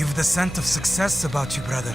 You've the scent of success about you, brother.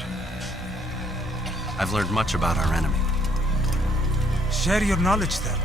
I've learned much about our enemy. Share your knowledge then.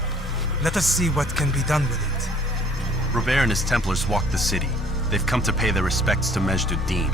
Let us see what can be done with it. Robert and his Templars walk the city. They've come to pay their respects to Majd-ud-Din.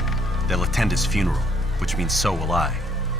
They'll attend his funeral, which means so will I.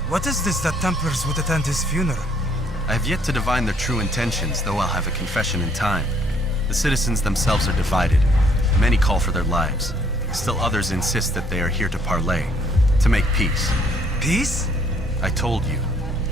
What is this that Templars would attend his funeral? I have yet to divine their true intentions, though I'll have a confession in time. The citizens themselves are divided. Many call for their lives. Still others insist that they are here to parley, to make peace. Peace? I told you.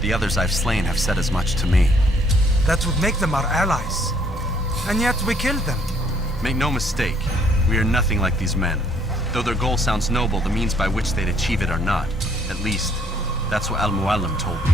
The others I've slain have said as much to me. That would make them our allies. And yet we killed them. Make no mistake, we are nothing like these men. Though their goal sounds noble, the means by which they'd achieve it are not. At least, that's what Mualim told me.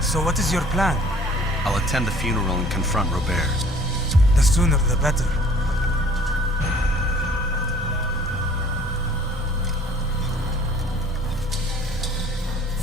So what is your plan? I'll attend the funeral and confront Robert. The sooner the better.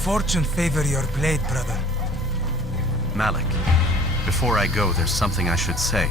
Fortune favor your blade, brother. Malik, before I go, there's something I should say.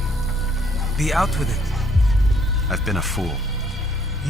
Be out with it. I've been a fool.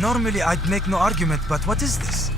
Normally I'd make no argument, but what is this?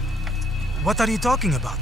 What are you talking about?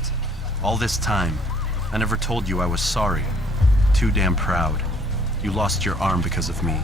All this time, I never told you I was sorry. Too damn proud. You lost your arm because of me.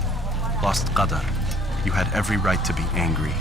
Lost Qadar. You had every right to be angry.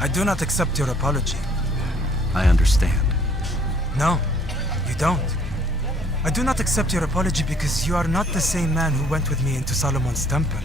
I do not accept your apology. I understand. No, you don't. I do not accept your apology because you are not the same man who went with me into Solomon's temple.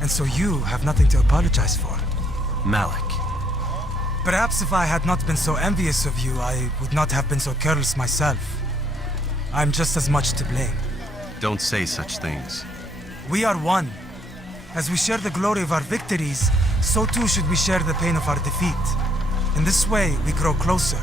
And so you have nothing to apologize for. Malik. Perhaps if I had not been so envious of you, I would not have been so careless myself. I'm just as much to blame. Don't say such things. We are one. As we share the glory of our victories, so too should we share the pain of our defeat. In this way, we grow closer.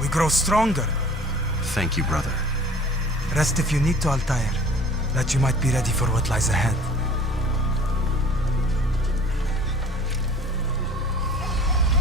We grow stronger. Thank you, brother. Rest if you need to, Altaïr, that you might be ready for what lies ahead.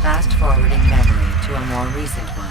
Fast-forwarding memory to a more recent one.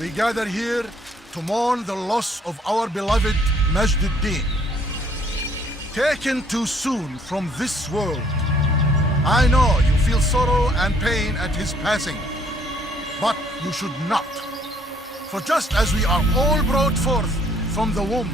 We gather here to mourn the loss of our beloved Majd-ud-Din. Taken too soon from this world. I know you feel sorrow and pain at his passing, but you should not. For just as we are all brought forth from the womb,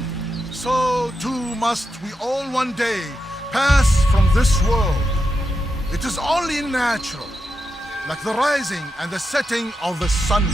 so too must we all one day pass from this world. It is only natural, like the rising and the setting of the sun.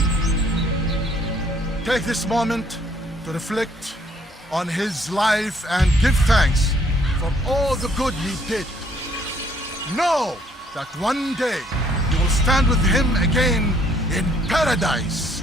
Take this moment to reflect on his life and give thanks for all the good he did. Know that one day you will stand with him again in paradise.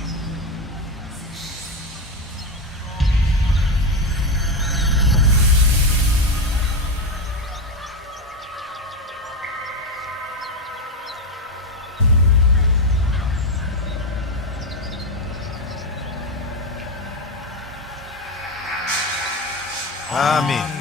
Amen.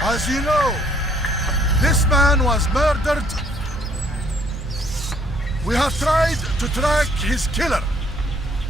As you know, this man was murdered. We have tried to track his killer,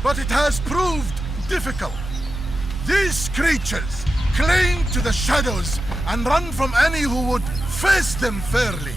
but it has proved difficult. These creatures cling to the shadows and run from any who would face them fairly.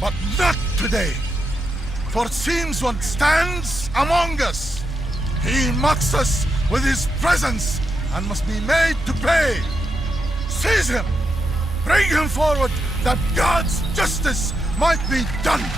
But not today, for it seems one stands among us. He mocks us with his presence and must be made to pay. Seize him! Bring him forward that God's justice might be done! I'll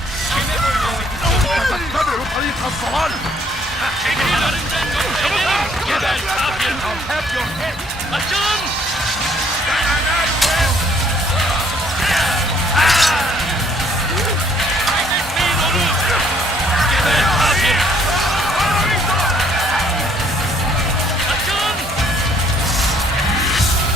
have your head!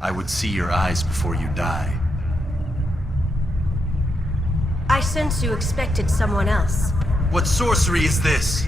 I would see your eyes before you die. I sense you expected someone else. What sorcery is this?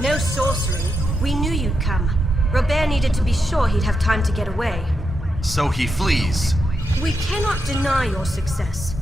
No sorcery. We knew you'd come. Robert needed to be sure he'd have time to get away. So he flees. We cannot deny your success.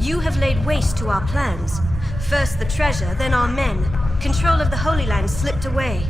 You have laid waste to our plans. First the treasure, then our men. Control of the Holy Land slipped away.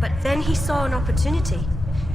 But then he saw an opportunity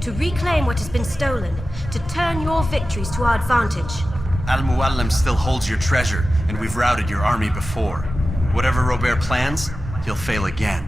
to reclaim what has been stolen, to turn your victories to our advantage. Mualim still holds your treasure, and we've routed your army before. Whatever Robert plans, he'll fail again.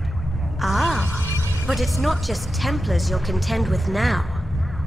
Ah, but it's not just Templars you'll contend with now.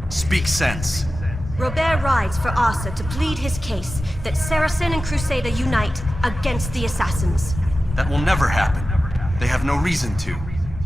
Speak sense. Robert rides for Acre to plead his case that Saracen and Crusader unite against the assassins. That will never happen. They have no reason to.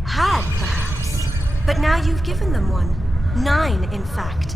Had, perhaps. But now you've given them one. 9, in fact.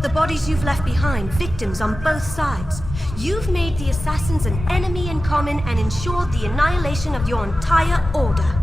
The bodies you've left behind, victims on both sides. You've made the assassins an enemy in common and ensured the annihilation of your entire order.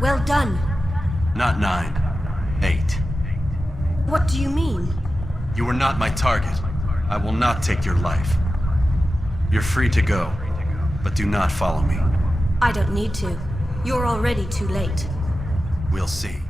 Well done. Not 9. 8. What do you mean? You were not my target. I will not take your life. You're free to go, but do not follow me. I don't need to. You're already too late. We'll see.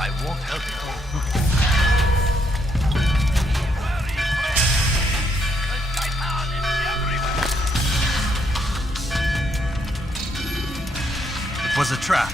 I won't help you. It was a trap.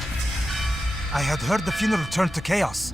I had heard the funeral turned to chaos.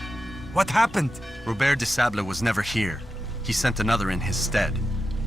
What happened? Robert de Sable was never here. He sent another in his stead.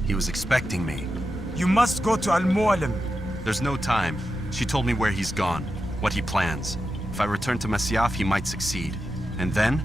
He was expecting me. You must go to Mualim. There's no time. She told me where he's gone, what he plans. If I return to Masyaf, he might succeed. And then,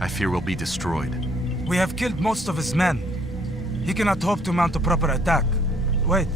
I fear we'll be destroyed. We have killed most of his men. He cannot hope to mount a proper attack. Wait,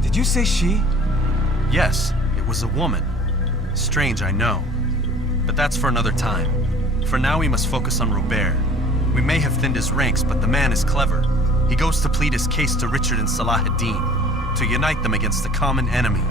did you say she? Yes, it was a woman. Strange, I know. But that's for another time. For now, we must focus on Robert. We may have thinned his ranks, but the man is clever. He goes to plead his case to Richard and Salah ad-Din, to unite them against the common enemy.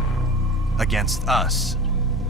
Against us.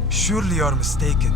Surely you're mistaken.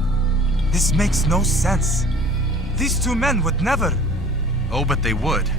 This makes no sense. These two men would never... Oh, but they would.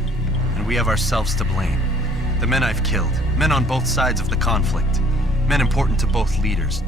And we have ourselves to blame. The men I've killed, men on both sides of the conflict, men important to both leaders.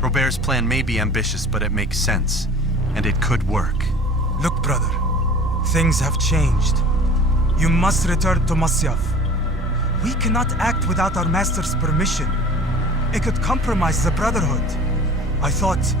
Robert's plan may be ambitious, but it makes sense. And it could work. Look, brother. Things have changed. You must return to Masyaf. We cannot act without our master's permission. It could compromise the Brotherhood. I thought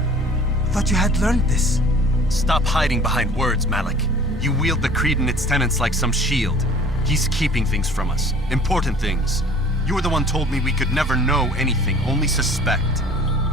you had learned this. Stop hiding behind words, Malik. You wield the creed and its tenets like some shield. He's keeping things from us. Important things. You were the one told me we could never know anything, only suspect.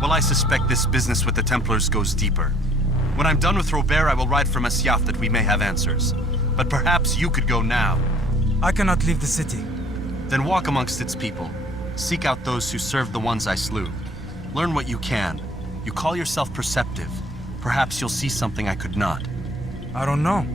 Well, I suspect this business with the Templars goes deeper. When I'm done with Robert, I will ride for Masyaf that we may have answers. But perhaps you could go now. I cannot leave the city. Then walk amongst its people. Seek out those who served the ones I slew. Learn what you can. You call yourself perceptive. Perhaps you'll see something I could not. I don't know.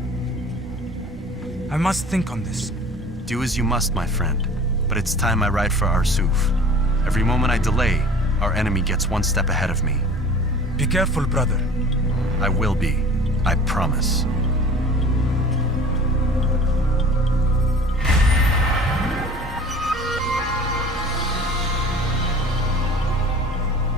I must think on this. Do as you must, my friend. But it's time I ride for Arsuf. Every moment I delay, our enemy gets one step ahead of me. Be careful, brother. I will be. I promise.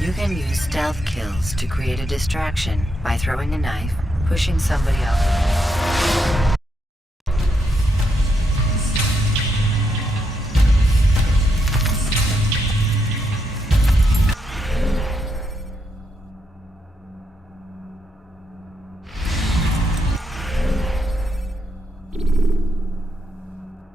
You can use stealth kills to create a distraction by throwing a knife, pushing somebody up.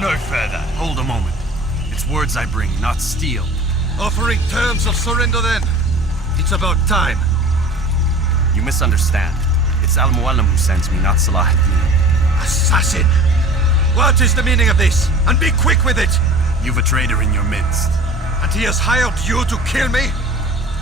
no further. Hold a moment. It's words I bring, not steel. Offering terms of surrender then. It's about time. You misunderstand. It's Mualim who sends me, not Salah ad-Din. Assassin! What is the meaning of this? And be quick with it! You've a traitor in your midst. And he has hired you to kill me?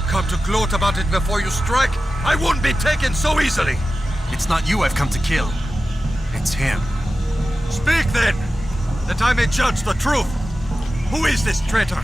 Come to gloat about it before you strike? I won't be taken so easily! It's not you I've come to kill. It's him. Speak then, that I may judge the truth. Who is this traitor?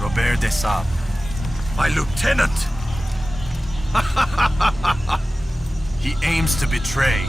Robert de Sab. My lieutenant! He aims to betray.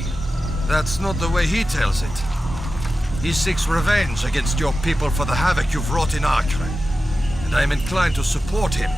That's not the way he tells it. He seeks revenge against your people for the havoc you've wrought in Acre. And I am inclined to support him.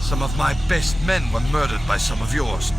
Some of my best men were murdered by some of yours.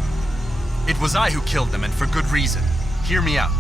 It was I who killed them, and for good reason. Hear me out.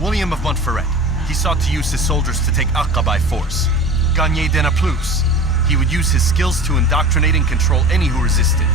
William of Montferrat. He sought to use his soldiers to take Acre by force. Gagné de Naplouse. He would use his skills to indoctrinate and control any who resisted.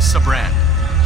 Sabrand.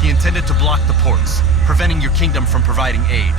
He intended to block the ports, preventing your kingdom from providing aid.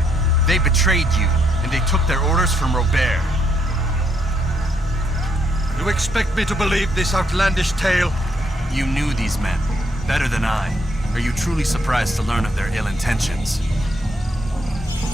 They betrayed you, and they took their orders from Robert. You expect me to believe this outlandish tale? You knew these men, better than I. Are you truly surprised to learn of their ill intentions?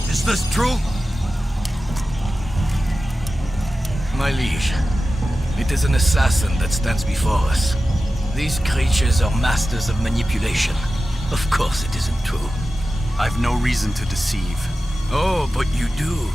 Is this true? My liege, it is an assassin that stands before us. These creatures are masters of manipulation. Of course it isn't true. I've no reason to deceive. Oh, but you do.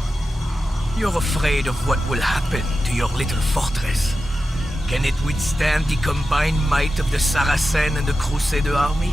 You're afraid of what will happen to your little fortress. Can it withstand the combined might of the Saracen and the Crusader army?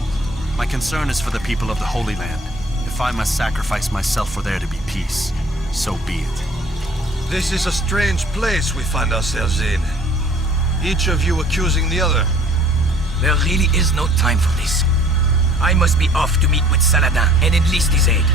My concern is for the people of the Holy Land. If I must sacrifice myself for there to be peace, so be it. This is a strange place we find ourselves in. Each of you accusing the other. There really is no time for this. I must be off to meet with Saladin and enlist his aid.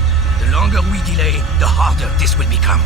The longer we delay, the harder this will become.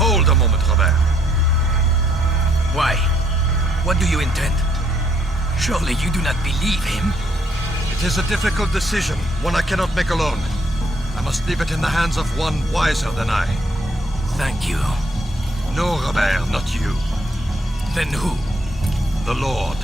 Hold a moment, Robert. Why? What do you intend? Surely you do not believe him? It is a difficult decision, one I cannot make alone. I must leave it in the hands of one wiser than I. Thank you. No, Robert, not you. Then who? The Lord.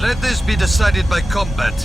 Let this be decided by combat.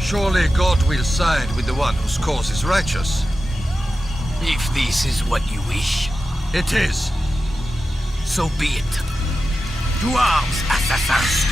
Surely God will side with the one whose cause is righteous. If this is what you wish, It is. so be it. To arms, assassins!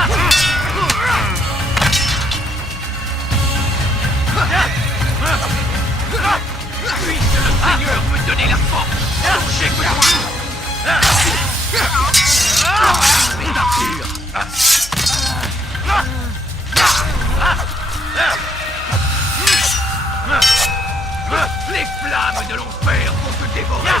Les flammes de l'enfer vont te dévorer!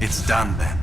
It's done then.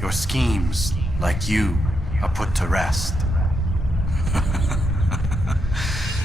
Your schemes, like you, are put to rest.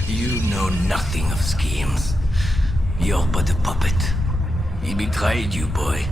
You know nothing of schemes. You're but a puppet. He betrayed you, boy.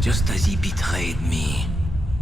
Just as he betrayed me.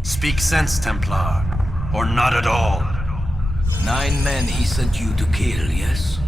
Speak sense, Templar. Or not at all. 9 men he sent you to kill, yes?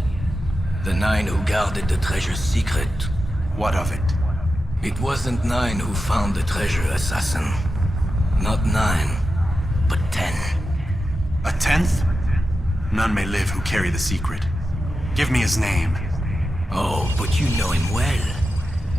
The 9 who guarded the treasure's secret. What of it? It wasn't 9 who found the treasure, assassin. Not 9, but 10. A 10th? None may live who carry the secret. Give me his name. Oh, but you know him well.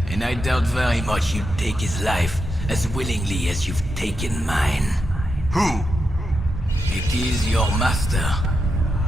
And I doubt very much you'd take his life as willingly as you've taken mine. Who? It is your master,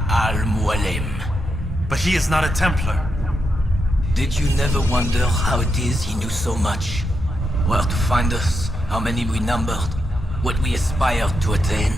Mualim. But he is not a Templar. Did you never wonder how it is he knew so much? Where to find us, how many we numbered, what we aspired to attain?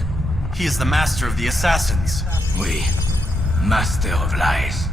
He is the master of the assassins. We, master of lies.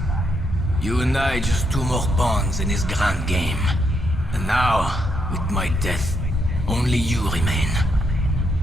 You and I just 2 more pawns in his grand game. And now, with my death, only you remain.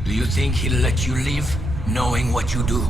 Do you think he'll let you live, knowing what you do?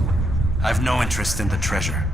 I've no interest in the treasure.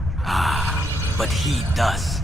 But he does.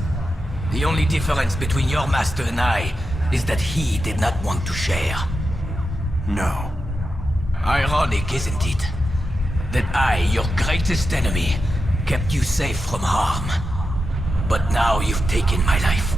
The only difference between your master and I is that he did not want to share. No. Ironic, isn't it? That I, your greatest enemy, kept you safe from harm. But now you've taken my life,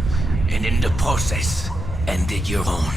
and in the process, ended your own.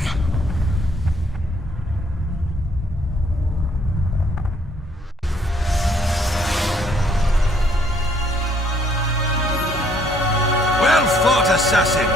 Well fought, assassin.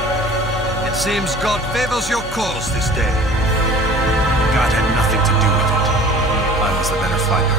It seems God favors your cause this day. God had nothing to do with it. I was the better fighter.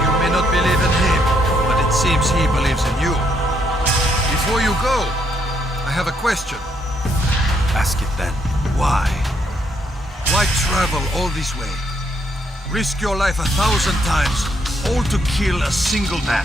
You may not believe in him, but it seems he believes in you. Before you go, I have a question. Ask it then. Why? Why travel all this way? Risk your life 1,000 times, all to kill a single man?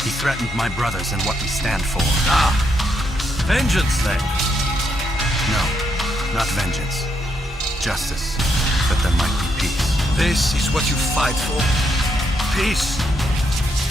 He threatened my brothers and what we stand for. Vengeance then? No, not vengeance. Justice, that there might be peace. This is what you fight for? Peace?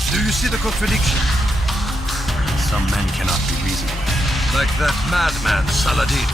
Do you see the contradiction? Some men cannot be reasoned with. Like that madman, Saladin.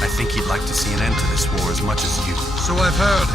I think he'd like to see an end to this war as much as you. So I've heard,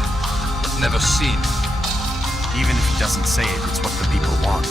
but never seen. Even if he doesn't say it, it's what the people want.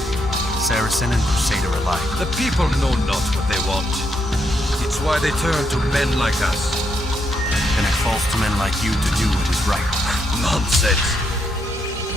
Saracen and Crusader alike. The people know not what they want. It's why they turn to men like us. Then it falls to men like you to do what is right. Nonsense.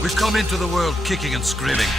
We've come into the world kicking and screaming,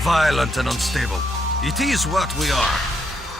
violent and unstable. It is what we are.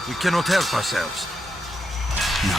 We cannot help ourselves. No,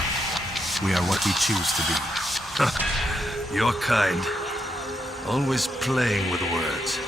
we are what we choose to be. Your kind. Always playing with words.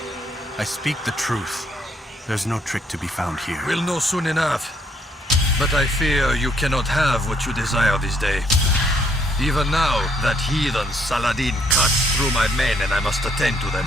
I speak the truth. There's no trick to be found here. We'll know soon enough. But I fear you cannot have what you desire this day. Even now, that heathen Saladin cuts through my men and I must attend to them.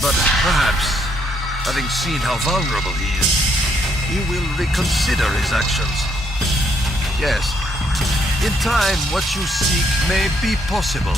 But perhaps, having seen how vulnerable he is, he will reconsider his actions. Yes, in time, what you seek may be possible.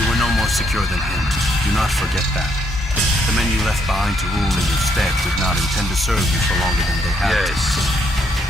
You were no more secure than him. Do not forget that. The men you left behind to rule in your stead did not intend to serve you for longer than they had.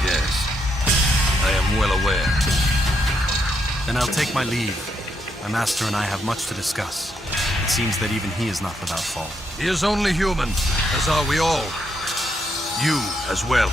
Yes. I am well aware. Then I'll take my leave. My master and I have much to discuss. It seems that even he is not without fault. He is only human, as are we all. You as well.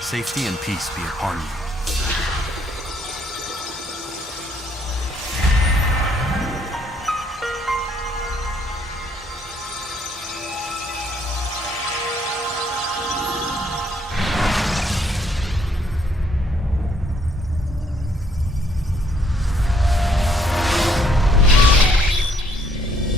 Safety and peace be upon you.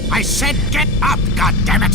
I said get up, goddammit!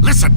Listen!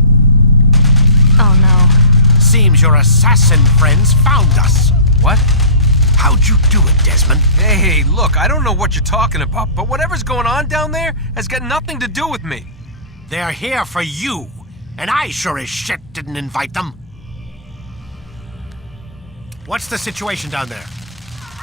Oh no. Seems your assassin friends found us. What? How'd you do it, Desmond? Hey, look, I don't know what you're talking about, but whatever's going on down there has got nothing to do with me. They're here for you, and I sure as shit didn't invite them. What's the situation down there?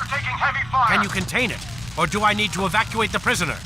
We're taking heavy fire. Can you contain it? Or do I need to evacuate the prisoner?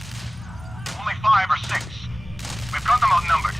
Only 5 or 6. We've got them outnumbered.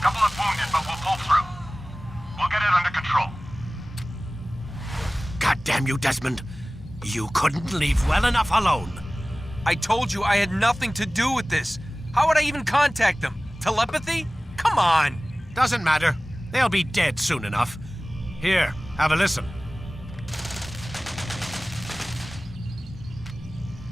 Couple of wounded, but we'll pull through. We'll get it under control. God damn you, Desmond. You couldn't leave well enough alone. I told you I had nothing to do with this. How would I even contact them? Telepathy? Come on. Doesn't matter. They'll be dead soon enough. Here, have a listen.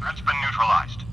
Threat's been neutralized.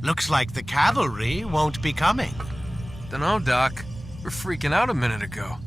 Looks like the cavalry won't be coming. Dunno, Doc. We're freaking out a minute ago.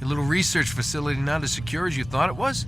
Your little research facility not as secure as you thought it was?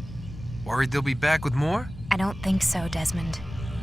Worried they'll be back with more? I don't think so, Desmond.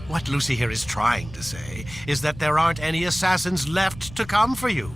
What Lucy here is trying to say is that there aren't any assassins left to come for you.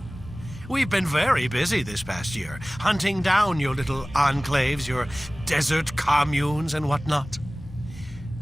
We've been very busy this past year, hunting down your little enclaves, your desert communes and whatnot.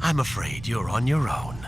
I'm afraid you're on your own.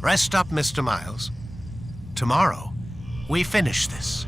Rest up, Mr. Miles. Tomorrow, we finish this.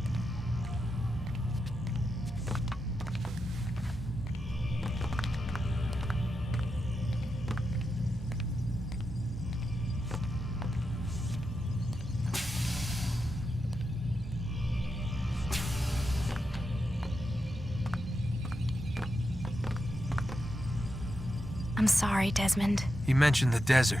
I'm sorry, Desmond. You mentioned the desert.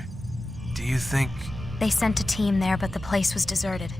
Do you think... They sent a team there, but the place was deserted.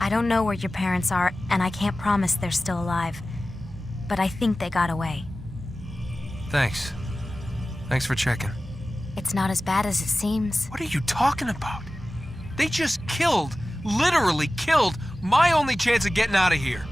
I don't know where your parents are, and I can't promise they're still alive. But I think they got away. Thanks. Thanks for checking. It's not as bad as it seems. What are you talking about? They just killed, literally killed, my only chance of getting out of here.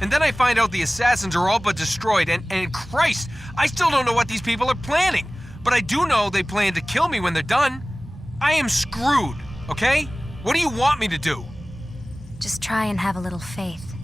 And then I find out the assassins are all but destroyed, and Christ, I still don't know what these people are planning. But I do know they plan to kill me when they're done. I am screwed, okay? What do you want me to do? Just try and have a little faith.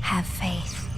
Have faith.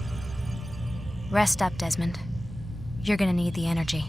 Rest up, Desmond. You're gonna need the energy.